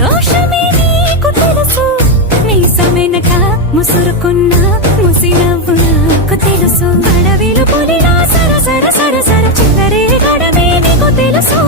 రోషమే నీకు తెలుసు మీసమెనక ముసురుకున్న ముసినవ్వు నాకు తెలుసు అడవిలు పులిలా సరసర సరసర చిల్లరే గడమే నీకు తెలుసు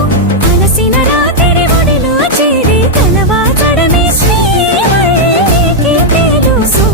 అలసిన రాత్రి ఒడిలో చేరి కలవాచడమే శ్రీహరికి తెలుసు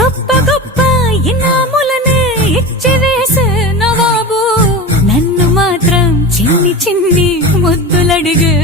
గొప్ప గొప్ప ఇనాములనే ఇచ్చి వేసే నవాబు నన్ను మాత్రం చిన్ని చిన్ని ముద్దులడిగే